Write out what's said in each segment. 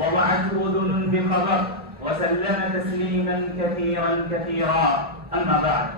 ووعته أذن بخبر وسلم تسليما كثيرا كثيرا. أما بعد،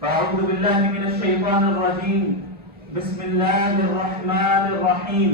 فأعوذ بالله من الشيطان الرجيم. بسم الله الرحمن الرحيم.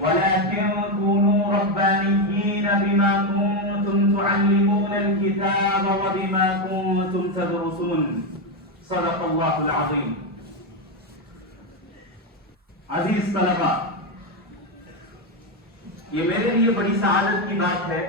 ولكن كونوا ربانيين بما كنتم تعلمون الكتاب وبما كنتم تدرسون. صدق الله العظيم. عزیز طلبہ، یہ میرے لیے بڑی سعادت کی بات ہے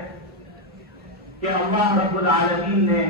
کہ اللہ رب العالمین نے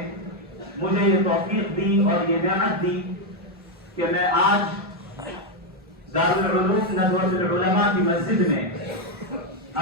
مجھے یہ توفیق دی اور یہ نعمت دی کہ میں آج دارالعلوم ندوۃ العلماء کی مسجد میں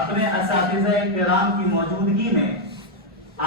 اپنے اساتذہ کرام کی موجودگی میں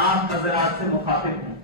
آپ حضرات سے مخاطب ہوں.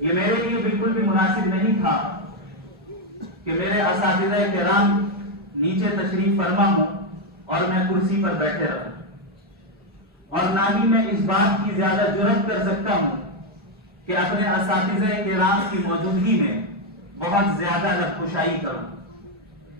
یہ میرے لیے بالکل بھی مناسب نہیں تھا کہ میرے اساتذہ کرام نیچے تشریف فرما ہوں اور میں کرسی پر بیٹھے رہوں، اور نہ ہی میں اس بات کی زیادہ جرأت کر سکتا ہوں کہ اپنے اساتذہ کرام کی موجودگی میں بہت زیادہ لفظ کروں.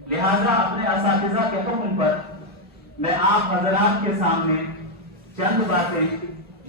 لہذا اپنے اساتذہ کے حکم پر میں آپ حضرات کے سامنے چند باتیں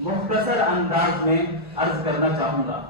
مختصر انداز میں عرض کرنا چاہوں گا.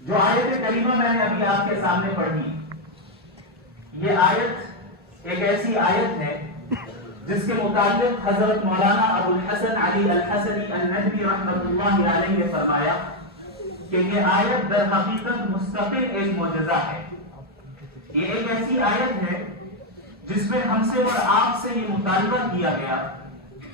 جو آیت کریمہ میں نے ابھی آپ کے سامنے پڑھی، یہ آیت ایک ایسی آیت ہے جس کے متعلق حضرت مولانا ابو الحسن علی الحسنی الندوی رحمۃ اللہ علیہ نے فرمایا کہ یہ آیت در حقیقت مستقل ایک معجزہ ہے. یہ ایک ایسی آیت ہے جس میں ہم سے اور آپ سے یہ مطالبہ کیا گیا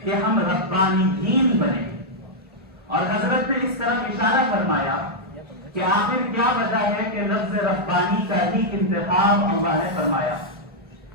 کہ ہم ربانی دین بنیں، اور حضرت نے اس طرح اشارہ فرمایا کہ آخر کیا وجہ ہے کہ لفظ ربانی کا ہی انتخاب اللہ نے فرمایا.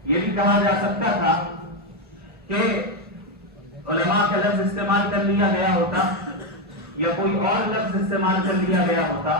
یہ بھی کہا جا سکتا تھا کہ علماء کا لفظ استعمال کر لیا گیا ہوتا یا کوئی اور لفظ استعمال کر لیا گیا ہوتا،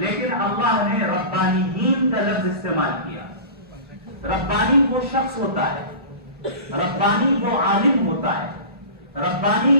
لیکن اللہ نے ربانی دین کا لفظ استعمال کیا. ربانی وہ شخص ہوتا ہے، ربانی وہ عالم ہوتا ہے، ربانی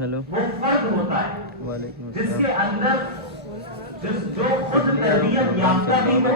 وہ فرد ہوتا ہے جس کے اندر جو خود تربیت یافتہ بھی ہو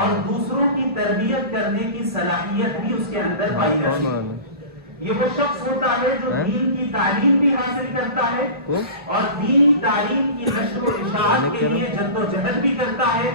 اور دوسروں کی تربیت کرنے کی صلاحیت بھی اس کے اندر پائی جاتی ہے. یہ وہ شخص ہوتا ہے جو دین کی تعلیم بھی حاصل کرتا ہے اور دین کی تعلیم کی نشر و اشاعت کے لیے جد و جہد بھی کرتا ہے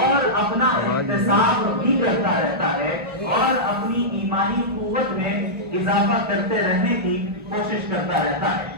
اور اپنا احتساب بھی کرتا رہتا ہے اور اپنی ایمانی قوت میں اضافہ کرتے رہنے کی کوشش کرتا رہتا ہے.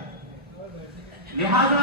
لہذا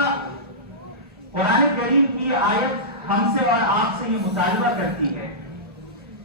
قرآن کریم کی آیت ہم سے اور آپ سے یہ مطالبہ کرتی ہے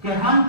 کہ ہم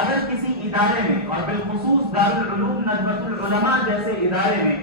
اگر کسی ادارے میں اور بالخصوص دارالعلوم ندوۃ العلماء جیسے ادارے میں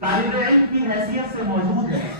طالب علم کی حیثیت سے موجود ہیں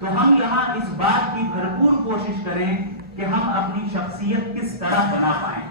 تو ہم یہاں اس بات کی بھرپور کوشش کریں کہ ہم اپنی شخصیت کس طرح بنا پائیں.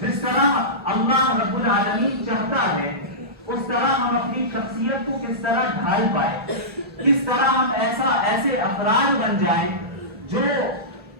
جس طرح اللہ رب العالمین چاہتا ہے اس طرح ہم اپنی شخصیت کو کس طرح ڈھال پائیں، کس طرح ہم ایسے افراد بن جائیں جو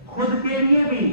خود کے لیے بھی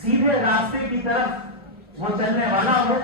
سیدھے راستے کی طرف وہ چلنے والا ہو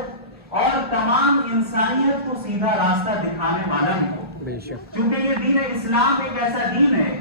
اور تمام انسانیت کو سیدھا راستہ دکھانے والا بھی ہو. چونکہ یہ دین اسلام ایک ایسا دین ہے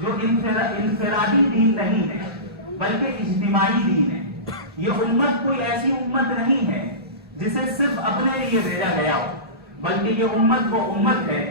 جو انفرادی دین نہیں ہے بلکہ اجتماعی دین ہے. یہ امت کوئی ایسی امت نہیں ہے جسے صرف اپنے لیے بھیجا گیا ہو، بلکہ یہ امت وہ امت ہے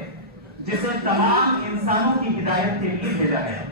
جسے تمام انسانوں کی ہدایت کے لیے بھیجا گیا.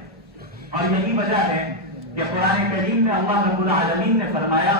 اور یہی وجہ ہے کہ قرآن کریم میں اللہ رب العالمین نے فرمایا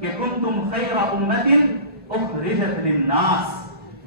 کہ کنتم خیر امت اخرجت للناس.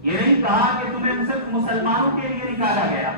یہ نہیں کہا کہ تمہیں صرف مسلمانوں کے لیے نکالا گیا،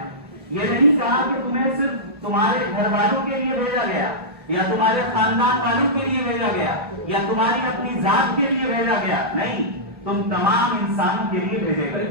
یہ نہیں کہا کہ تمہیں صرف تمہارے گھر والوں کے لیے بھیجا گیا یا تمہارے خاندان والوں کے لیے بھیجا گیا یا تمہاری اپنی ذات کے لیے بھیجا گیا. نہیں، تم تمام انسانوں کے لیے بھیجے گئے.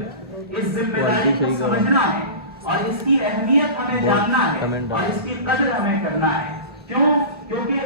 اس ذمہ داری کو سمجھنا ہے اور اس کی اہمیت ہمیں جاننا ہے اور اس کی قدر ہمیں کرنا ہے. کیونکہ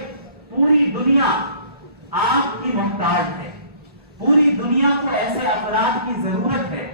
پوری دنیا آپ کی محتاج ہے. پوری دنیا کو ایسے افراد کی ضرورت ہے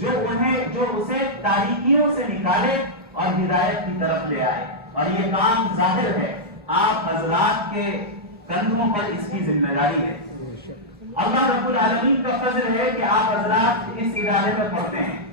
جو اسے تاریکیوں سے نکالے اور ہدایت کی طرف لے آئے، اور یہ کام ظاہر ہے آپ حضرات کے کندھوں پر اس کی ذمہ داری ہے. اللہ رب العالمین کا فضل ہے کہ آپ حضرات اس ادارے میں پڑھتے ہیں،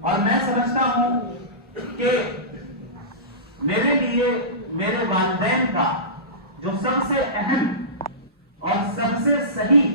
اور میں سمجھتا ہوں کہ میرے لیے میرے والدین کا جو سب سے اہم اور سب سے صحیح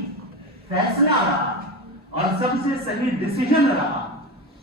فیصلہ رہا اور سب سے صحیح ڈیسیجن رہا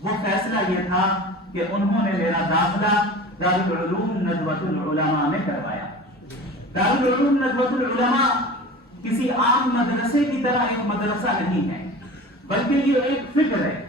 وہ فیصلہ یہ تھا کہ انہوں نے میرا داخلہ دارالعلوم ندوۃ العلماء میں کروایا۔ دارالعلوم ندوۃ العلماء کسی عام مدرسے کی طرح ایک مدرسہ نہیں ہے، بلکہ یہ ایک فکر ہے،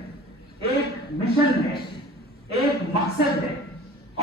ایک مشن ہے، ایک مقصد ہے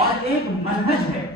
اور ایک منہج ہے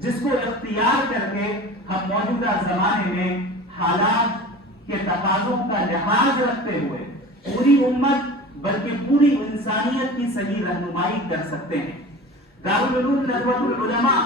جس کو اختیار کر کے ہم موجودہ زمانے میں حالات کے تقاضوں کا لحاظ رکھتے ہوئے پوری امت بلکہ پوری انسانیت کی صحیح رہنمائی کر سکتے ہیں۔ دارالعلوم ندوۃ العلماء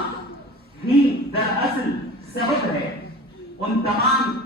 ہی دراصل سبب ہے ان تمام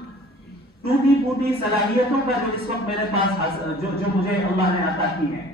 ٹوٹی پھوٹی صلاحیتوں کا جو اس وقت میرے پاس جو مجھے اللہ نے عطا کی ہے۔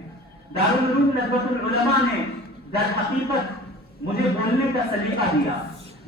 دارالعلوم ندوۃ العلماء نے در حقیقت مجھے بولنے کا سلیقہ دیا،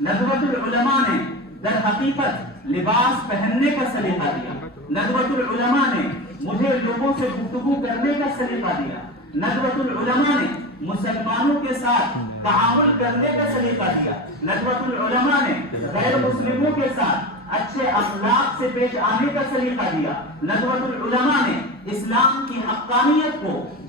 ندوۃ العلماء نے در حقیقت لباس پہننے کا سلیقہ دیا، ندوۃ العلماء نے مجھے لوگوں سے گفتگو کرنے کا سلیقہ دیا، ندوۃ العلماء نے مسلمانوں کے ساتھ تعامل کرنے کا سلیقہ دیا، ندوۃ العلماء نے غیر مسلموں کے ساتھ اچھے اخلاق سے پیش آنے کا سلیقہ دیا، ندوۃ العلماء نے اسلام کی حقانیت کو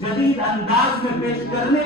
جدید انداز میں پیش کرنے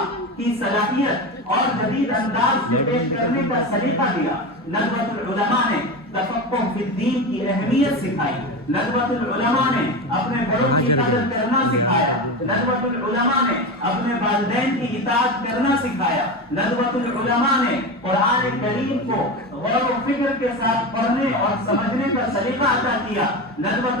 کی صلاحیت اور جدید انداز میں پیش کرنے کا سلیقہ دیا، ندوۃ العلماء نے تفقہ فی الدین کی اہمیت سکھائی، ندوۃ العلماء نے اپنے بڑوں کی قدر کرنا سکھایا، ندوۃ العلماء نے اپنے والدین کی اطاعت کرنا سکھایا، ندوۃ العلماء نے قرآن کریم کو غور و فکر کے ساتھ پڑھنے اور سمجھنے کا سلیقہ عطا کیا، ندوۃ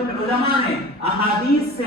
العلماء نے احادیث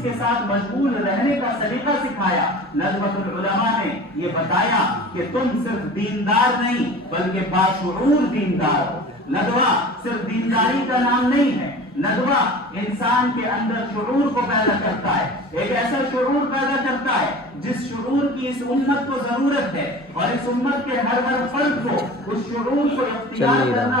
کے ساتھ مشغول رہنے کا سلیقہ سکھایا، ندوۃ العلماء نے یہ بتایا کہ تم صرف دیندار نہیں بلکہ باشعور دیندار ہو۔ ندوہ صرف دینداری کا نام نہیں ہے، ندوہ انسان کے اندر شعور کو پیدا کرتا ہے، ایک ایسا شعور پیدا کرتا ہے جس شعور کی اس امت کو ضرورت ہے اور اس امت کے ہر فرد کو اس شعور کو اختیار کرنا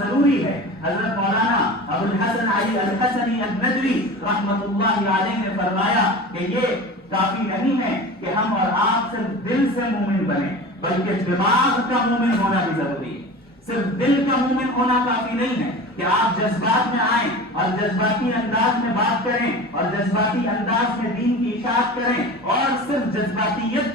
ضروری ہے۔ حضرت مولانا ابو الحسن علی الحسنی الندوی رحمت اللہ علیہ نے فرمایا کہ یہ کافی نہیں ہے کہ ہم اور آپ صرف دل سے مومن بنیں بلکہ دماغ کا مومن ہونا بھی ضروری ہے۔ صرف دل کا مومن ہونا کافی نہیں ہے کہ آپ جذبات میں آئیں اور جذباتی انداز میں بات کریں اور جذباتی انداز میں دین کی اشاعت کریں اور صرف جذباتیت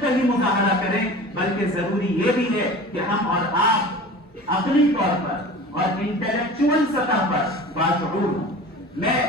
کا ہی مظاہرہ کریں، بلکہ ضروری یہ بھی ہے کہ ہم اور آپ عقلی طور پر اور انٹلیکچوئل سطح پر باشعور ہوں۔ میں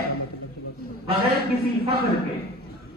بغیر کسی فخر کے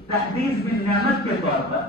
تحدیث بالنعمت کے طور پر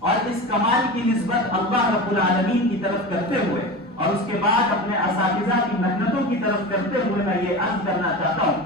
اور اس کمال کی نسبت اللہ رب العالمین کی طرف کرتے ہوئے اور اس کے بعد اپنے اساتذہ کی محنتوں کی طرف کرتے ہوئے میں یہ عرض کرنا چاہتا ہوں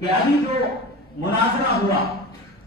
کہ ابھی جو مناظرہ ہوا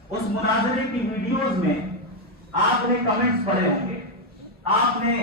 اس مناظرے کی ویڈیوز میں آپ نے کمنٹس پڑھے ہوں گے، آپ نے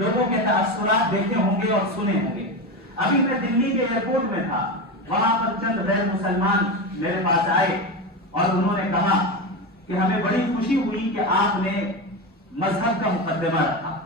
لوگوں کے تاثرات دیکھے ہوں گے اور سنے ہوں گے۔ ابھی میں دلی کے ایئرپورٹ میں تھا، وہاں پر چند غیر مسلمان میرے پاس آئے اور انہوں نے کہا کہ ہمیں بڑی خوشی ہوئی کہ آپ نے مذہب کا مقدمہ رکھا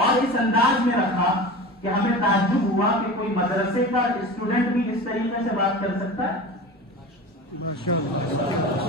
اور اس انداز میں رکھا کہ ہمیں تعجب ہوا کہ کوئی مدرسے کا اسٹوڈنٹ بھی اس طریقے سے بات کر سکتا ہے۔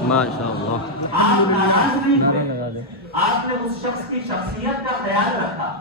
ماشاءاللہ، آپ ناراض نہیں ہوئے، آپ نے اس شخص کی شخصیت کا خیال رکھا،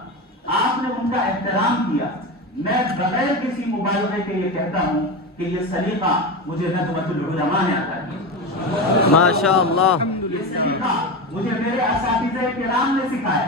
آپ نے ان کا احترام کیا۔ میں بغیر کسی مبالغے کے یہ کہتا ہوں کہ یہ سلیقہ مجھے ندوۃ العلماء نے عطا کیا، ماشاءاللہ، یہ سلیقہ مجھے میرے اساتذہ کرام نے سکھایا۔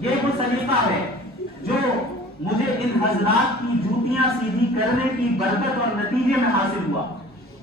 یہ وہ سلیقہ ہے جو مجھے ان حضرات کی جوتیاں سیدھی کرنے کی برکت اور نتیجے میں حاصل ہوا۔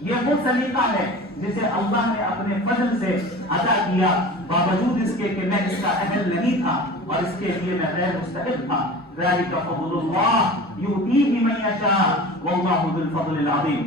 یہ وہ سلیقہ ہے جسے اللہ نے اپنے فضل سے عطا کیا، باوجود اس کے کہ میں اس کا اہل نہیں تھا اور اس کے لیے میں غیر مستحق تھا۔ ذالک فضل اللہ یؤتیہ من یشاء واللہ ذو الفضل العظیم۔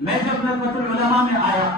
میں جب ندوۃ العلماء میں آیا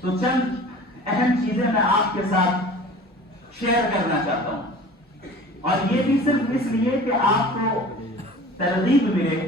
تو چند اہم چیزیں میں آپ کے ساتھ شیئر کرنا چاہتا ہوں، اور یہ بھی صرف اس لیے کہ آپ کو ترغیب ملے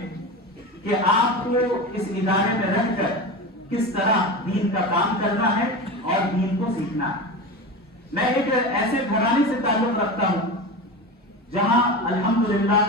کہ آپ کو اس ادارے میں رہ کر کس طرح دین کا کام کرنا ہے اور دین کو سیکھنا ہے۔ میں ایک ایسے گھرانے سے تعلق رکھتا ہوں جہاں الحمدللہ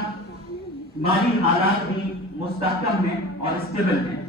مالی حالات بھی مستحکم ہیں اور اسٹیبل ہیں،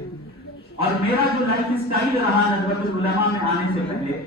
اور میرا جو لائف اسٹائل رہا ندوۃ العلماء میں آنے سے پہلے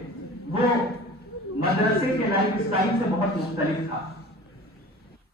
وہ مدرسے کے لائف اسٹائل سے بہت مختلف تھا۔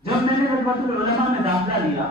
جب میں نے ندوۃ العلماء میں داخلہ لیا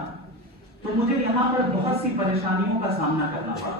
تو مجھے یہاں پر بہت سی پریشانیوں کا سامنا کرنا پڑا.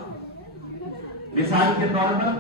مثال کے طور پر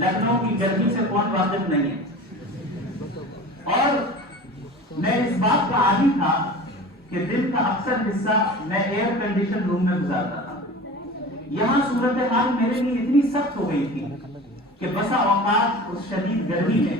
لکھنؤ کی گرمی سے کون واقف نہیں ہے, اور میں اس بات کا عادی تھا کہ دن کا اکثر حصہ میں ایئر کنڈیشن روم میں گزارتا تھا. یہاں صورتحال میرے لیے اتنی سخت ہو گئی تھی کہ بسا اوقات اس شدید گرمی میں,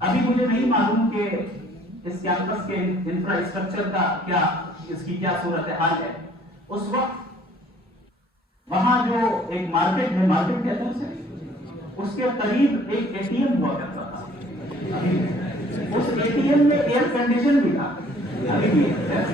ابھی مجھے نہیں معلوم کہ اس کیمپس کے انفراسٹرکچر کا کیا, اس کی کیا صورتحال ہے, اس وقت وہاں جو ایک مارکیٹ ہے, مارکیٹ کہتے ہیں اسے, اس کے قریب ایک اے ٹی ایم ہوا کرتا تھا. اس اے ٹی ایم میں ایئر کنڈیشن بھی تھا, ابھی بھی ہے.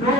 تو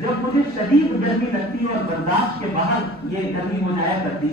جب مجھے شدید گرمی لگتی اور برداشت کے باہر یہ گرمی ہو جایا کرتی,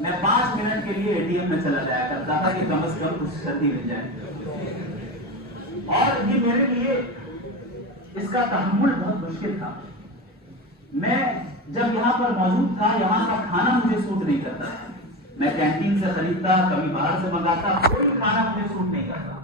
میں 5 منٹ کے لیے اے ٹی ایم میں چلا جایا کرتا تھا کہ کم از کم کچھ سردی مل جائے. اور یہ میرے لیے اس کا تحمل بہت مشکل تھا. میں جب یہاں پر موجود تھا, یہاں کا کھانا مجھے سوٹ نہیں کرتا. میں کینٹین سے خریدتا, کبھی باہر سے منگاتا, کوئی کھانا مجھے سوٹ نہیں کرتا.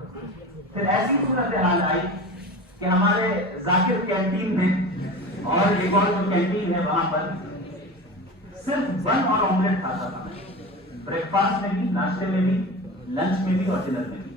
پھر ایسی صورتحال آئی کہ ہمارے ذاکر کینٹین میں اور ایک اور جو کینٹین ہے وہاں پر صرف بن اور آملیٹ کھاتا تھا, بریک فاسٹ میں بھی, ناشتے میں بھی, لنچ میں بھی اور ڈنر میں بھی.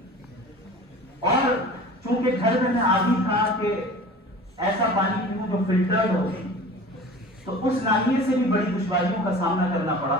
اور چونکہ گھر میں عادی تھا کہ ایسا پانی پیوں جو فلٹرڈ ہو, تو اس ناحیے سے بھی بڑی دشواریوں کا سامنا کرنا پڑا.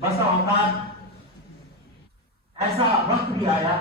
بسا اوقات ایسا وقت بھی آیا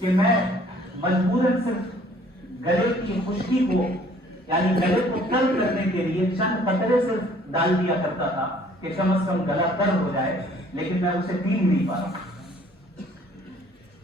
کہ میں مجبوراً صرف گلے کی خشکی کو, یعنی گلے کو تر کرنے کے لیے چند قطرے صرف ڈال دیا کرتا تھا کہ کم از کم گلا تر ہو جائے, لیکن میں اسے پی نہیں پا رہا.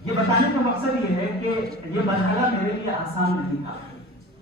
یہ بتانے کا مقصد یہ ہے کہ یہ مرحلہ میرے لیے آسان نہیں تھا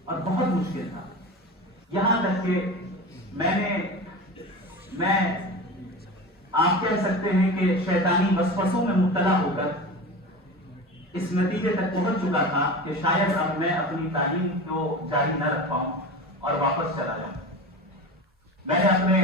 اور بہت مشکل تھا. یہاں تک کہ میں آپ کہہ سکتے ہیں کہ شیطانی وسوسوں میں مبتلا ہو کر اس نتیجے تک پہنچ چکا تھا کہ شاید اب میں اپنی تعلیم کو جاری نہ رکھ پاؤں اور واپس چلا جاؤں. میں نے اپنے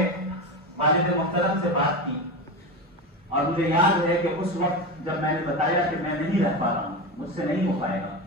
والد محترم سے بات کی اور مجھے یاد ہے کہ اس وقت جب میں نے بتایا کہ میں نہیں رہ پا رہا ہوں, مجھ سے نہیں ہو پائے گا,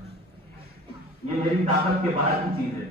یہ میری طاقت کے باہر کی چیز ہے,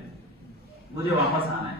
مجھے واپس آنا ہے.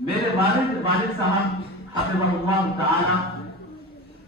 میرے والد صاحب حفظہ اللہ تعالی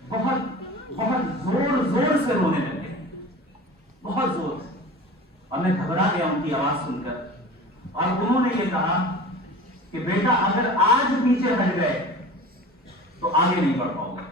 بہت زور سے رونے لگے, بہت زور سے, اور میں گھبرا گیا ان کی آواز سن کر. اور انہوں نے یہ کہا کہ بیٹا اگر آج پیچھے ہٹ گئے تو آگے نہیں بڑھ پاؤ گے.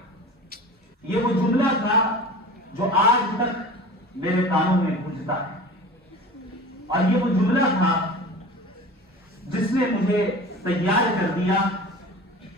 یہ وہ جملہ تھا جو آج تک میرے کانوں میں گونجتا ہے, اور یہ وہ جملہ تھا جس نے مجھے تیار کر دیا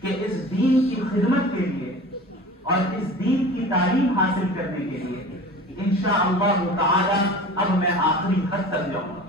کہ اس دین کی خدمت کے لیے اور اس دین کی تعلیم حاصل کرنے کے لیے انشاءاللہ تعالی اب میں آخری حد تک جاؤں گا.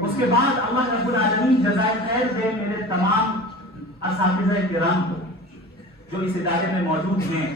اس کے بعد اللہ رب العالمین جزائے خیر دے میرے تمام اساتذہ کرام کو جو اس ادارے میں موجود ہیں.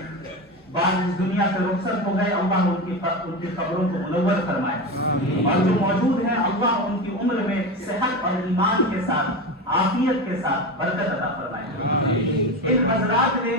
بعض اس دنیا سے رخصت ہو گئے, اللہ ان کی قبروں کو منور فرمائے, اور جو موجود ہیں اللہ ان کی عمر میں صحت اور ایمان کے ساتھ, عافیت کے ساتھ برکت عطا فرمائے. ان حضرات نے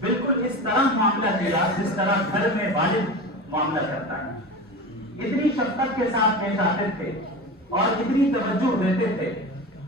بالکل اس طرح معاملہ کیا جس طرح گھر میں والد معاملہ کرتا ہے. اتنی شفقت کے ساتھ پیش آتے تھے اور اتنی توجہ دیتے تھے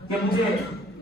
کہ مجھے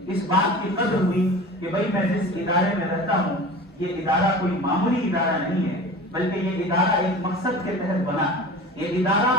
اس بات کی قدر ہوئی کہ بھائی میں جس ادارے میں رہتا ہوں یہ ادارہ کوئی معمولی ادارہ نہیں ہے, بلکہ یہ ادارہ ایک مقصد کے تحت بنا ہے. یہ ادارہ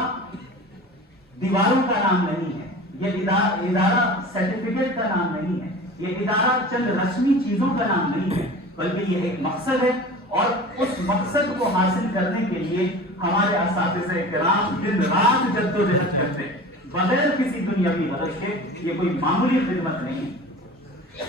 دیواروں کا نام نہیں ہے, یہ ادارہ سرٹیفکیٹ کا نام نہیں ہے, یہ ادارہ چند رسمی چیزوں کا نام نہیں ہے, بلکہ یہ ایک مقصد ہے. اور اس مقصد کو حاصل کرنے کے لیے ہمارے اساتذہ کرام دن رات جدوجہد کرتے بغیر کسی دنیاوی غرض کے. یہ کوئی معمولی خدمت نہیں.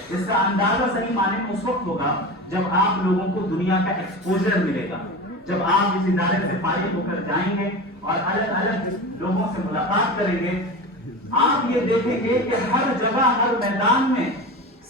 اس کا اندازہ صحیح معنی میں اس وقت ہوگا جب آپ لوگوں کو دنیا کا ایکسپوجر ملے گا, جب آپ اس ادارے سے فارغ ہو کر جائیں گے اور الگ الگ لوگوں سے ملاقات کریں گے. آپ یہ دیکھیں گے کہ ہر جگہ, ہر میدان میں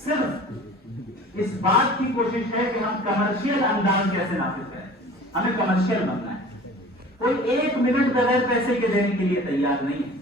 صرف اس بات کی کوشش ہے کہ ہم کمرشل انداز کیسے نافذ کریں. ہمیں کمرشل بننا ہے. کوئی ایک منٹ بغیر پیسے کے دینے کے لیے تیار نہیں ہے.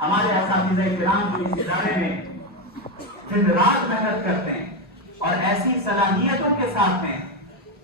ہمارے اساتذہ کرام جو اس ادارے میں دن رات محنت کرتے ہیں اور ایسی صلاحیتوں کے ساتھ ہیں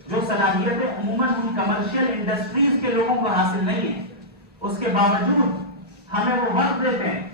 جو صلاحیتیں عموماً ان کمرشل انڈسٹریز کے لوگوں کو حاصل نہیں ہیں, اس کے باوجود ہمیں وہ وقت دیتے ہیں،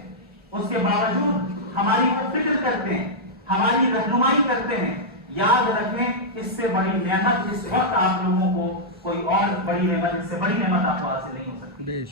اس کے باوجود ہماری وہ فکر کرتے ہیں، ہماری رہنمائی کرتے ہیں. یاد رکھیں اس سے بڑی نعمت اس وقت آپ لوگوں کو کوئی اور بڑی نعمت، اس سے بڑی نعمت آپ کو حاصل نہیں ہو سکتی.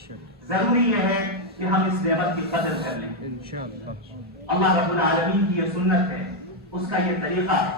ضروری یہ ہے کہ ہم اس نعمت کی قدر کر لیں. اللہ رب العالمین کی یہ سنت ہے، اس کا یہ طریقہ ہے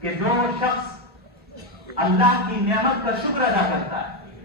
کہ جو شخص اللہ کی نعمت کا شکر ادا کرتا ہے،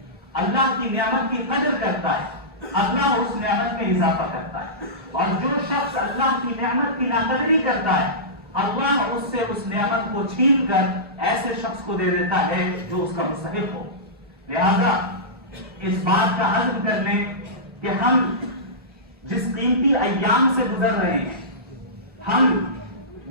اللہ کی نعمت کی قدر کرتا ہے، اللہ اس نعمت میں اضافہ کرتا ہے. اور جو شخص اللہ کی نعمت کی ناقدری کرتا ہے، اللہ اس سے اس نعمت کو چھین کر ایسے شخص کو دے دیتا ہے جو اس کا مستحق ہو. لہذا اس بات کا عزم کر لیں کہ ہم جس قیمتی ایام سے گزر رہے ہیں، ہم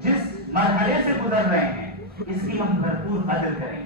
جس مرحلے سے گزر رہے ہیں، اس کی ہم بھرپور قدر کریں،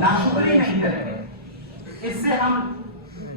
ناشکری نہیں کریں گے، اس سے ہم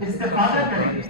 استفادہ کریں گے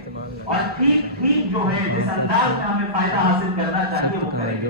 اور ٹھیک جو ہے جس انداز میں ہمیں فائدہ حاصل کرنا چاہیے وہ کریں گے.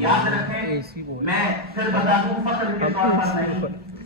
یاد رکھیں، میں پھر بتا دوں، فخر کے طور پر نہیں،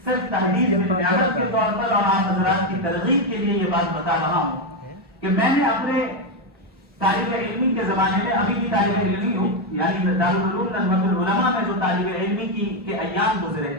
صرف تحدید نعمت کے طور پر اور آپ حضرات کی ترغیب کے لیے یہ بات بتا رہا ہوں کہ میں نے اپنے طالب علمی کے زمانے میں، ابھی بھی طالب علمی ہوں، یعنی دارالعلوم ندوۃ العلماء میں جو طالب علمی کے ایام گزرے،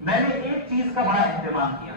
میں نے ایک چیز کا بڑا اہتمام کیا،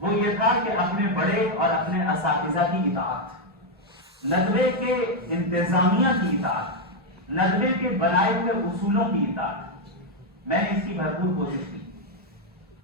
وہ یہ تھا کہ اپنے بڑے اور اپنے اساتذہ کی اطاعت، ندوے کے انتظامیہ کی اطاعت، ندوے کے بنائے ہوئے اصولوں کی اطاعت. میں نے اس کی بھرپور کوشش کی،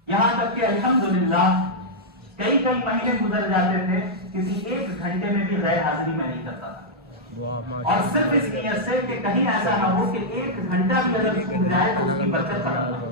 یہاں تک کہ الحمدللہ کئی مہینے گزر جاتے تھے، کسی ایک گھنٹے میں بھی غیر حاضری میں نہیں کرتا تھا، اور صرف اس نیت سے کہ کہیں ایسا نہ ہو کہ ایک گھنٹہ بھی اگر چھوٹ جائے تو اس کی برکت ختم نہ ہو.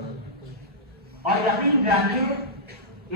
اور یقین جانیے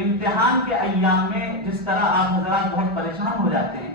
امتحان کے ایام میں جس طرح آپ حضرات بہت پریشان ہو جاتے ہیں،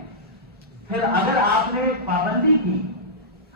پھر اگر آپ نے پابندی کی،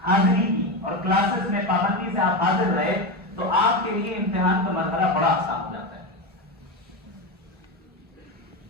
حاضری کی اور کلاسز میں پابندی سے آپ حاضر رہے تو آپ کے لیے امتحان کا مرحلہ بڑا آسان ہو جاتا ہے.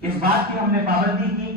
اس بات کی ہم نے پابندی کی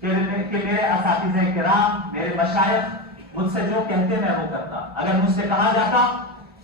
کہ میرے اساتذہ کرام، میرے مشائخ مجھ سے جو کہتے میں وہ کرتا. اگر مجھ سے کہا جاتا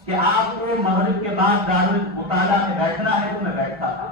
کہ آپ کو مغرب کے بعد دارالمطالعہ میں بیٹھنا ہے تو میں بیٹھتا تھا،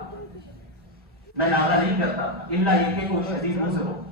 میں ناغہ نہیں کرتا تھا، الا یہ کہ کوئی شدید عذر ہو.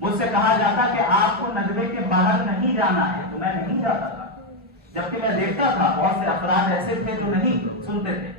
مجھ سے کہا جاتا کہ آپ کو ندوے کے باہر نہیں جانا ہے تو میں نہیں جاتا تھا، جبکہ میں دیکھتا تھا بہت سے افراد ایسے تھے جو نہیں سنتے تھے،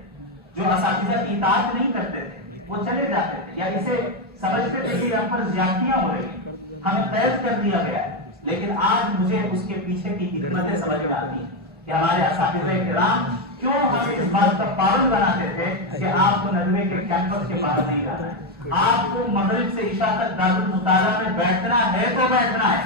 جو اساتذہ کی اطاعت نہیں کرتے تھے، وہ چلے جاتے تھے یا اسے سمجھتے تھے کہ ہم پر زیادتیاں ہو رہی ہیں، ہمیں قید کر دیا گیا ہے. لیکن آج مجھے اس کے پیچھے کی حکمتیں سمجھ میں آتی ہیں کہ ہمارے اساتذہ کرام کیوں ہمیں اس بات کا پابند بناتے تھے کہ آپ کو ندوے کے کیمپس کے باہر نہیں جانا ہے، آپ کو مغرب سے عشاء تک دارالمطالعہ میں بیٹھنا ہے تو بیٹھنا ہے،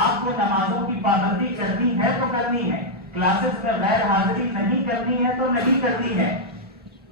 آپ کو نمازوں کی پابندی کرنی ہے تو کرنی ہے، کلاسز میں غیر حاضری نہیں کرنی ہے تو نہیں کرنی ہے.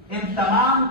ان تمام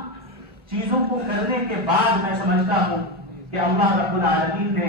چیزوں کو کرنے کے بعد میں سمجھتا ہوں کہ اللہ رب العالمین نے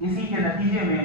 اسی کے نتیجے میں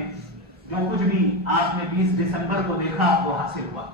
جو کچھ بھی آپ نے 20 دسمبر کو دیکھا وہ حاصل ہوا،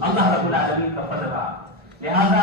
اللہ رب العالمین کا فضل رہا. لہذا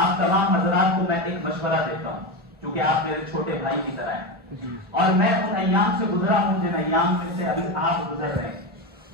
آپ تمام حضرات کو میں ایک مشورہ دیتا ہوں، کیونکہ آپ میرے چھوٹے بھائی کی طرح ہیں اور میں ان ایام سے گزرا ہوں جن ایام میں سے ابھی آپ گزر رہے ہیں.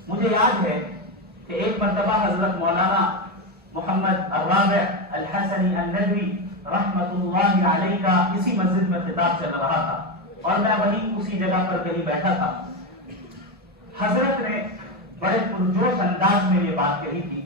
مجھے یاد ہے کہ ایک مرتبہ حضرت مولانا محمد الرابع الحسنی الندوی رحمت اللہ علیہ کا اسی مسجد میں خطاب چل رہا تھا اور میں وہیں اسی جگہ پر کہیں بیٹھا تھا. حضرت نے بڑے پرجوش انداز میں یہ بات کہی تھی.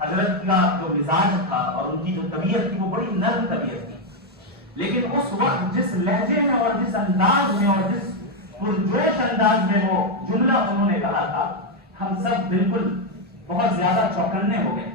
حضرت کا جو مزاج تھا اور ان کی جو طبیعت تھی وہ بڑی نرم طبیعت تھی، لیکن اس وقت جس لہجے میں اور جس انداز میں اور جس پرجوش انداز میں وہ جملہ انہوں نے کہا تھا، ہم سب بالکل بہت زیادہ چوکنے ہو گئے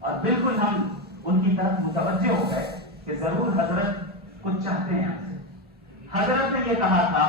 اور بالکل ہم ان کی طرف متوجہ ہو گئے کہ ضرور حضرت کچھ چاہتے ہیں ہم سے. حضرت نے یہ کہا تھا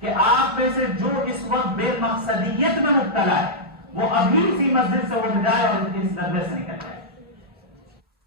کہ آپ میں سے جو اس وقت بے مقصدیت میں مبتلا ہے وہ ابھی اسی مسجد سے اٹھ جائے اور اس ندوے سے نکل جائے.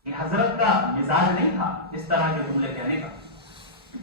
یہ حضرت کا مزاج نہیں تھا اس طرح کے جملے کہنے کا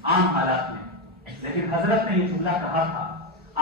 عام حالات میں، لیکن حضرت نے یہ جملہ کہا تھا.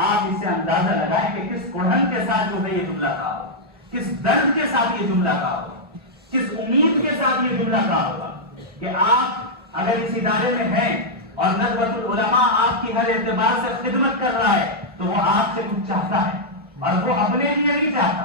آپ اس سے اندازہ لگائیں کہ کس کڑھن کے ساتھ جو ہے یہ جملہ کہا ہو، کس درد کے ساتھ یہ جملہ کہا ہو، کس امید کے ساتھ یہ جملہ کہا ہوگا کہ آپ اگر اس ادارے میں ہیں اور ندوۃ العلماء آپ کی ہر اعتبار سے خدمت کر رہا ہے تو وہ آپ سے کچھ چاہتا ہے اور وہ اپنے لیے نہیں چاہتا.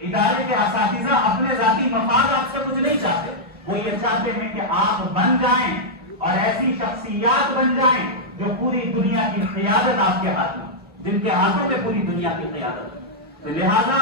ادارے کے اساتذہ اپنے ذاتی مفاد آپ سے کچھ نہیں چاہتے، وہ یہ چاہتے ہیں کہ آپ بن جائیں اور ایسی شخصیات بن جائیں جو پوری دنیا کی قیادت آپ کے ہاتھ میں، جن کے ہاتھوں میں پوری دنیا کی قیادت ہے. تو لہذا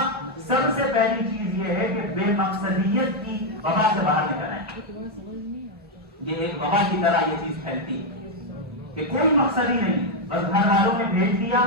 سب سے پہلی چیز یہ ہے کہ بے مقصدیت کی وبا سے باہر نکل آئے. یہ ایک وبا کی طرح یہ چیز پھیلتی ہے کہ کوئی مقصد ہی نہیں, بس گھر والوں نے بھیج دیا,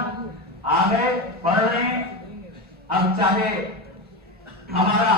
آ گئے, پڑھ رہے ہیں. اب چاہے ہمارا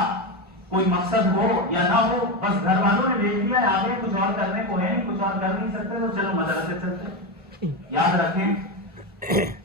کوئی مقصد ہو یا نہ ہو, بس گھر والوں نے بھیج دیا, آگے کچھ اور کرنے کو ہے نہیں, کچھ اور کر نہیں سکتے, تو چلو مدرسے چلتے. یاد رکھیں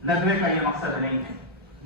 ندوے کا یہ مقصد نہیں ہے,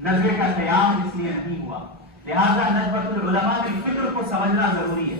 ندوے کا قیام اس لیے نہیں ہوا. لہذا ندوۃ العلماء کی فکر کو سمجھنا ضروری ہے.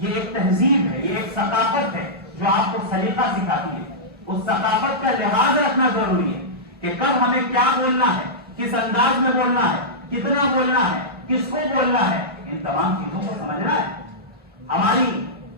یہ ایک تہذیب ہے, یہ ایک ثقافت ہے جو آپ کو سلیقہ سکھاتی ہے. اس ثقافت کا لحاظ رکھنا ضروری ہے کہ کب ہمیں کیا بولنا ہے, کس انداز میں بولنا ہے, کتنا بولنا ہے, کس کو بولنا ہے. ان تمام چیزوں کو سمجھنا ہے.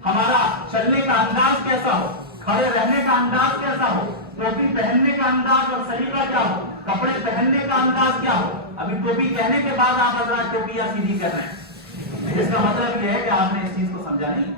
ہمارا چلنے کا انداز کیسا ہو, کھڑے رہنے کا انداز کیسا ہو, ٹوپی پہننے کا انداز اور سلیقہ کیا ہو, کپڑے پہننے کا انداز کیا ہو. ابھی ٹوپی کہنے کے بعد آپ حضرات ٹوپیاں سیدھی کر رہے ہیں, اس کا مطلب یہ ہے کہ آپ نے اس چیز کو سمجھا نہیں.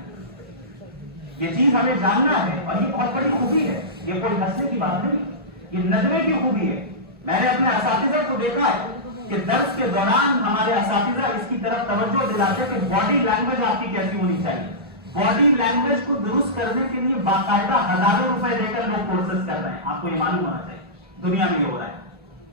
یہ چیز ہمیں جاننا ہے, اور یہ بہت بڑی خوبی ہے, یہ کوئی ہنسنے کی بات نہیں, یہ ندوے کی خوبی ہے. میں نے اپنے اساتذہ کو دیکھا ہے کہ درس کے دوران ہمارے اساتذہ اس کی طرف توجہ دلاتے کہ باڈی لینگویج آپ کی کیسی ہونی چاہیے. باڈی لینگویج کو درست کرنے کے لیے باقاعدہ ہزاروں روپے دے کر لوگ کورسز کر رہے ہیں. آپ کو یہ معلوم ہونا چاہیے, دنیا میں یہ ہو رہا ہے.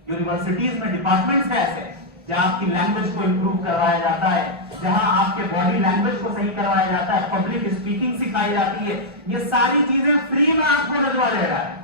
یونیورسٹیز میں ڈپارٹمنٹس ہے ایسے جہاں آپ کی لینگویج کو امپروو کروایا جاتا ہے, جہاں آپ کے باڈی لینگویج کو صحیح کروایا جاتا ہے, پبلک اسپیکنگ سکھائی جاتی ہے. یہ ساری چیزیں فری میں آپ کو ندوہ دے رہا ہے.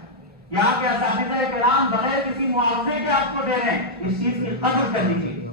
یہاں کے اساتذہ کرام بغیر کسی معاوضے کے آپ کو دے رہے ہیں. اس چیز کی قدر کر لیجیے,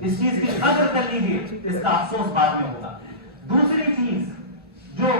اس چیز کی قدر کر لیجیے, اس کا افسوس بعد میں ہوگا. دوسری چیز جو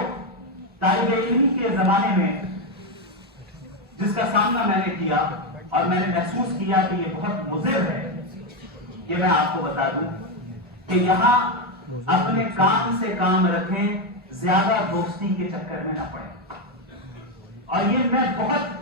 طالب علمی کے زمانے میں جس کا سامنا میں نے کیا اور میں نے محسوس کیا کہ یہ بہت مضر ہے, یہ میں آپ کو بتا دوں کہ یہاں اپنے کام سے کام رکھیں, زیادہ دوستی کے چکر میں نہ پڑیں. اور یہ میں بہت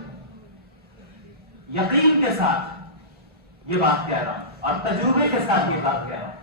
یقین کے ساتھ یہ بات کہہ رہا ہوں اور تجربے کے ساتھ یہ بات کہہ رہا ہوں.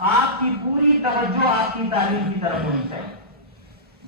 آپ کی پوری توجہ آپ کی تعلیم کی طرف ہونی چاہیے.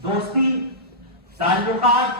دوستی, تعلقات,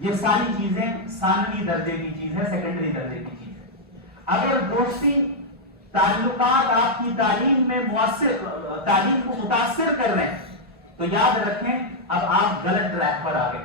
یہ ساری چیزیں ثانوی درجے کی چیز ہے, سیکنڈری درجے کی چیز ہے. اگر دوستی, تعلقات آپ کی تعلیم میں تعلیم کو متاثر کر رہے ہیں تو یاد رکھیں اب آپ غلط ٹریک پر آ گئے.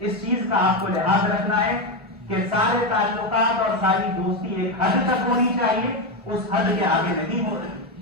اس چیز کا آپ کو لحاظ رکھنا ہے کہ سارے تعلقات اور ساری دوستی ایک حد تک ہونی چاہیے, اس حد کے آگے نہیں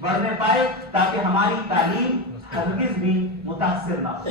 بڑھنے پائے تاکہ ہماری تعلیم ہرگز بھی متاثر نہ ہو.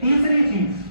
تیسری چیز,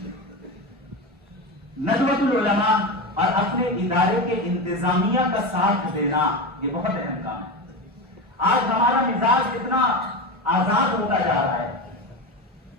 ندوۃ العلماء اور اپنے ادارے کے انتظامیہ کا ساتھ دینا, یہ بہت اہم کام ہے. آج ہمارا مزاج اتنا آزاد ہوتا جا رہا ہے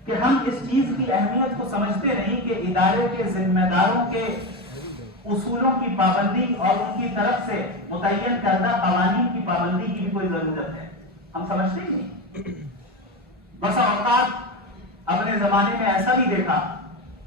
کہ ہم اس چیز کی اہمیت کو سمجھتے نہیں کہ ادارے کے ذمہ داروں کے اصولوں کی پابندی اور ان کی طرف سے متعین کردہ قوانین کی پابندی کی بھی کوئی ضرورت ہے. ہم سمجھتے ہی نہیں. بس اوقات اپنے زمانے میں ایسا بھی دیکھا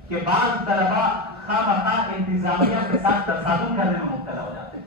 کہ بعض طلباء خواہ مخواہ انتظامیہ کے ساتھ تصادم کرنے میں مبتلا ہو جاتے ہیں,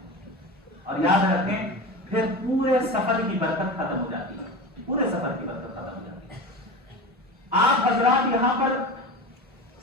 اور یاد رکھیں پھر پورے سفر کی برکت ختم ہو جاتی ہے, پورے سفر کی برکت ختم ہو جاتی ہے. آپ حضرات یہاں پر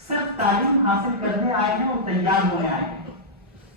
صرف تعلیم حاصل کرنے آئے ہیں اور تیار ہونے آئے ہیں.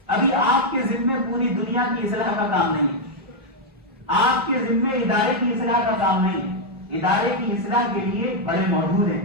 ابھی آپ کے ذمے پوری دنیا کی اصلاح کا کام نہیں ہے, آپ کے ذمے ادارے کی اصلاح کا کام نہیں ہے. ادارے کی اصلاح کے لیے بڑے موجود ہیں,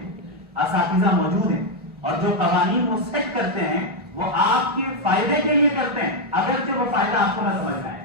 اساتذہ موجود ہیں, اور جو قوانین وہ سیٹ کرتے ہیں وہ آپ کے فائدے کے لیے کرتے ہیں, اگرچہ وہ فائدہ آپ کو نہ سمجھ میں آئے.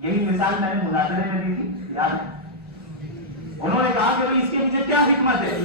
یہی مثال میں نے مناظرے میں دی تھی, یاد ہے. انہوں نے کہا کہ بھائی اس کے پیچھے کیا حکمت ہے.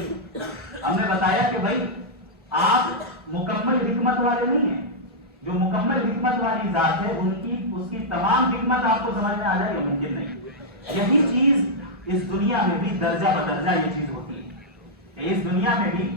ہم نے بتایا کہ بھائی آپ مکمل حکمت والے نہیں ہیں. جو مکمل حکمت والی ذات ہے اس کی تمام حکمت آپ کو سمجھ میں آ جائے, یہ ممکن نہیں. یہی چیز اس دنیا میں بھی درجہ بدرجہ یہ چیز ہوتی ہے کہ اس دنیا میں بھی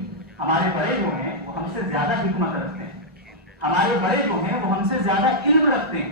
ہمارے بڑے جو ہیں وہ ہم سے زیادہ حکمت رکھتے ہیں, ہمارے بڑے جو ہیں وہ ہم سے زیادہ علم رکھتے ہیں,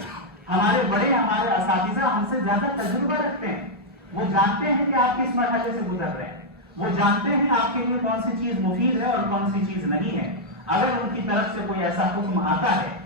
ہمارے بڑے, ہمارے اساتذہ ہم سے زیادہ تجربہ رکھتے ہیں. وہ جانتے ہیں کہ آپ کس مرحلے سے گزر رہے ہیں, وہ جانتے ہیں آپ کے لیے کون سی چیز مفید ہے اور کون سی چیز نہیں ہے. اگر ان کی طرف سے کوئی ایسا حکم آتا ہے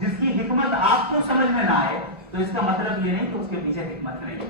جس کی حکمت آپ کو سمجھ میں نہ آئے تو اس کا مطلب یہ نہیں کہ اس کے پیچھے حکمت نہیں ہے,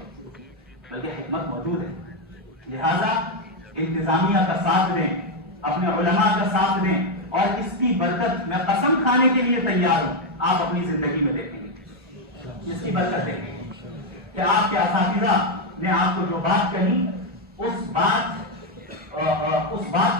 بلکہ حکمت موجود ہے. لہذا انتظامیہ کا ساتھ دیں, اپنے علماء کا ساتھ دیں, اور اس کی برکت میں قسم کھانے کے لیے تیار ہوں آپ اپنی زندگی میں دیکھیں گے، اس کی برکت دیکھیں گے کہ آپ کے اساتذہ نے آپ کو جو بات کہی اس بات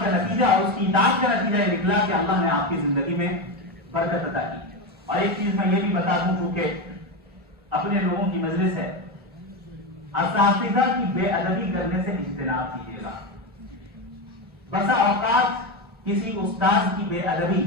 کا نتیجہ اور اس کی اطاعت کا نتیجہ یہ نکلا کہ اللہ نے آپ کی زندگی میں برکت عطا کی۔ اور ایک چیز میں یہ بھی بتا دوں، چونکہ اپنے لوگوں کی مجلس ہے، اساتذہ کی بے ادبی کرنے سے اجتناب کیجیے گا۔ بسا اوقات کسی استاد کی بے ادبی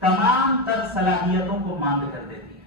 تمام تر صلاحیتوں کو ماند کر دیتی ہے۔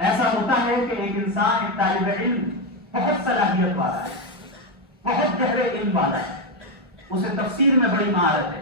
ایسا ہوتا ہے کہ ایک انسان، ایک طالب علم بہت صلاحیت والا ہے، بہت گہرے علم والا ہے، اسے تفسیر میں بڑی مہارت ہے،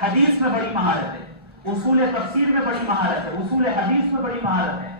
حدیث میں بڑی مہارت ہے، اصول تفسیر میں بڑی مہارت ہے، اصول حدیث میں بڑی مہارت ہے،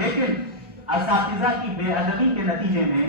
لیکن اساتذہ کی بے ادبی کے نتیجے میں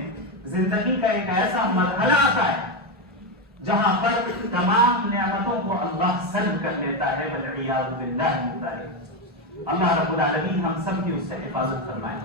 زندگی کا ایک ایسا مرحلہ آتا ہے جہاں پر تمام نعمتوں کو اللہ سلب کر لیتا ہے، والعیاذ باللہ تعالی۔ اللہ رب العالمین ہم سب کی اس سے حفاظت فرمائے۔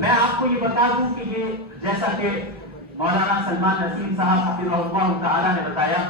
میں آپ کو یہ بتا دوں کہ یہ جیسا کہ مولانا سلمان نسیم صاحب حفظہ اللہ تعالی نے بتایا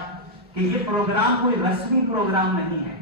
کہ یہ پروگرام کوئی رسمی پروگرام نہیں ہے،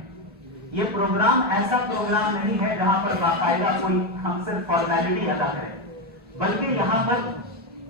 یہ پروگرام ایسا پروگرام نہیں ہے جہاں پر باقاعدہ کوئی ہم صرف فارمیلٹی ادا کریں، بلکہ یہاں پر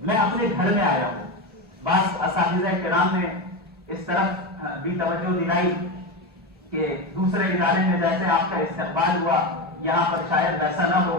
میں اپنے گھر میں آیا ہوں۔ بعض اساتذہ کرام نے اس طرف بھی توجہ دلائی کہ دوسرے ادارے میں جیسے آپ کا استقبال ہوا یہاں پر شاید ویسا نہ ہو،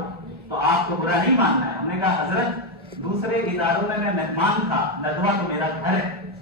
تو آپ کو برا نہیں ماننا ہے۔ ہم نے کہا حضرت دوسرے اداروں میں مہمان تھا، ندوہ تو میرا گھر ہے،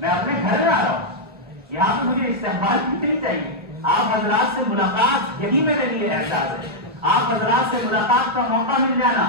میں اپنے گھر میں آ رہا ہوں، یہاں پہ مجھے استقبال نہیں چاہیے۔ آپ حضرات سے ملاقات یہی میرے لیے احساس ہے، آپ حضرات سے ملاقات کا موقع مل جانا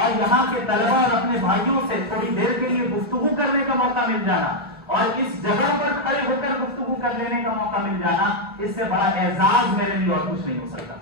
اور یہاں کے طلبہ اور اپنے بھائیوں سے تھوڑی دیر کے لیے گفتگو کرنے کا موقع مل جانا اور اس جگہ پر کھڑے ہو کر گفتگو کر لینے کا موقع مل جانا، اس سے بڑا اعزاز میرے لیے اور کچھ نہیں ہو سکتا۔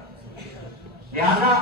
لہذا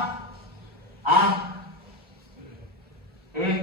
آپ ایک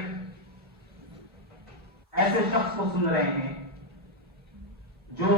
ایسے شخص کو سن رہے ہیں جو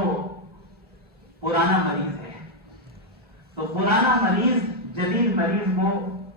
پرانا مریض ہے، تو پرانا مریض جدید مریض کو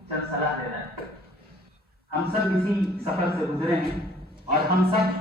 چند صلاح دے رہا ہے۔ ہم سب اسی سفر سے گزرے ہیں اور ہم سب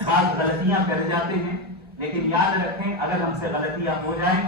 بعض غلطیاں کر جاتے ہیں، لیکن یاد رکھیں اگر ہم سے غلطیاں ہو جائیں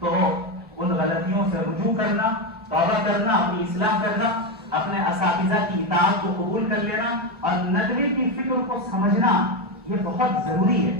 تو ان غلطیوں سے رجوع کرنا، توبہ کرنا، اپنی اصلاح کرنا، اپنے اساتذہ کی اطاعت کو قبول کر لینا اور ندوے کی فکر کو سمجھنا یہ بہت ضروری ہے۔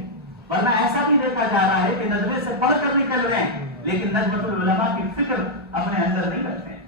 ورنہ ایسا بھی دیکھا جا رہا ہے کہ ندوے سے پڑھ کر نکل رہے ہیں لیکن ندوۃ العلماء کی فکر اپنے اندر نہیں رکھتے ہیں۔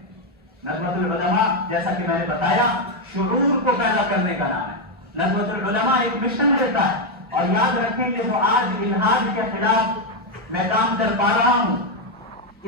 ندوۃ العلماء جیسا کہ میں نے بتایا شعور کو پیدا کرنے کا نام ہے۔ ندوۃ العلماء ایک مشن دیتا ہے، اور یاد رکھیں کہ جو آج الحاد کے خلاف میں کام کر پا رہا ہوں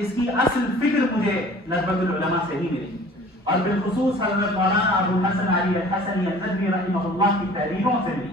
اس کی اصل فکر مجھے ندوۃ العلماء سے ہی ملی، اور بالخصوص حضرت مولانا ابو الحسن علی الحسنی الندوی رحمہ اللہ کی تحریروں سے ملی۔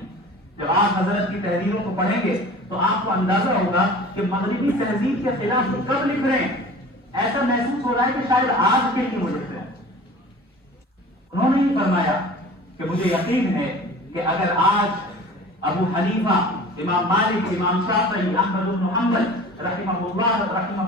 جب آپ حضرت کی تحریروں کو پڑھیں گے تو آپ کو اندازہ ہوگا کہ مغربی تہذیب کے خلاف وہ کب لکھ رہے ہیں۔ ایسا محسوس ہو رہا ہے کہ شاید آج کے لیے وہ لکھ رہے ہیں۔ انہوں نے ہی فرمایا کہ مجھے یقین ہے کہ اگر آج ابو حنیفہ، امام مالک، امام شافعی، احمد بن حنبل رحمہ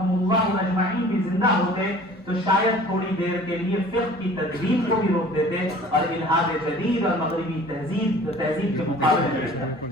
اللہ اجمعین بھی زندہ ہوتے تو شاید تھوڑی دیر کے لیے فقہ کی تدوین کو بھی روک دیتے اور الحاد جدید اور مغربی تہذیب کے مقابلے میں رہتے۔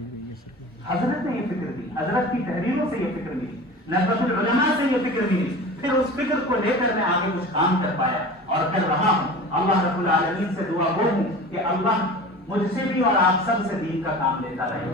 حضرت نے یہ فکر دی، حضرت کی تحریروں سے یہ فکر ملی، ندوۃ العلماء سے یہ فکر ملی، پھر اس فکر کو لے کر میں آگے کچھ کام کر پایا اور کر رہا ہوں۔ اللہ رب العالمین سے دعا گو ہوں کہ اللہ مجھ سے بھی اور آپ سب سے دین کا کام لیتا رہے۔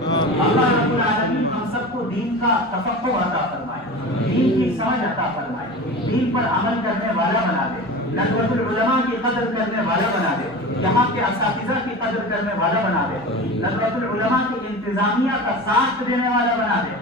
اللہ رب العالمین ہم سب کو دین کا تفقہ عطا فرمائے، دین کی سمجھ عطا فرمائے، دین پر عمل کرنے والا بنا دے، ندوۃ العلماء کی قدر کرنے والا بنا دے، یہاں کے اساتذہ کی قدر کرنے والا بنا دے، ندوۃ العلماء کی انتظامیہ کا ساتھ دینے والا بنا دے،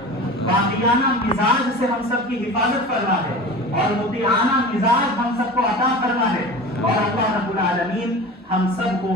باقیانہ مزاج سے ہم سب کی حفاظت فرما دے اور مطیعانہ مزاج ہم سب کو عطا فرما دے، اور اللہ رب العالمین ہم سب کو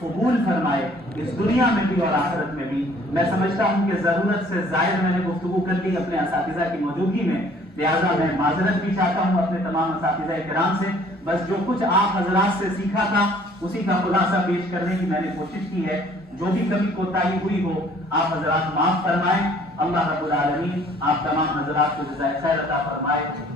قبول فرمائے اس دنیا میں بھی اور آخرت میں بھی۔ میں سمجھتا ہوں کہ ضرورت سے زائد میں نے گفتگو کر لی اپنے اساتذہ کی موجودگی میں، لہذا میں معذرت بھی چاہتا ہوں اپنے تمام اساتذہ کرام سے۔ بس جو کچھ آپ حضرات سے سیکھا تھا اسی کا خلاصہ پیش کرنے کی میں نے کوشش کی ہے، جو بھی کمی کوتاہی ہوئی ہو آپ حضرات معاف فرمائیں۔ اللہ رب العالمین آپ تمام حضرات کو جزائے خیر عطا فرمائے۔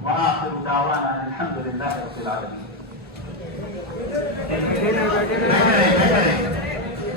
وآخر دعوانا الحمدللہ رب العالمین۔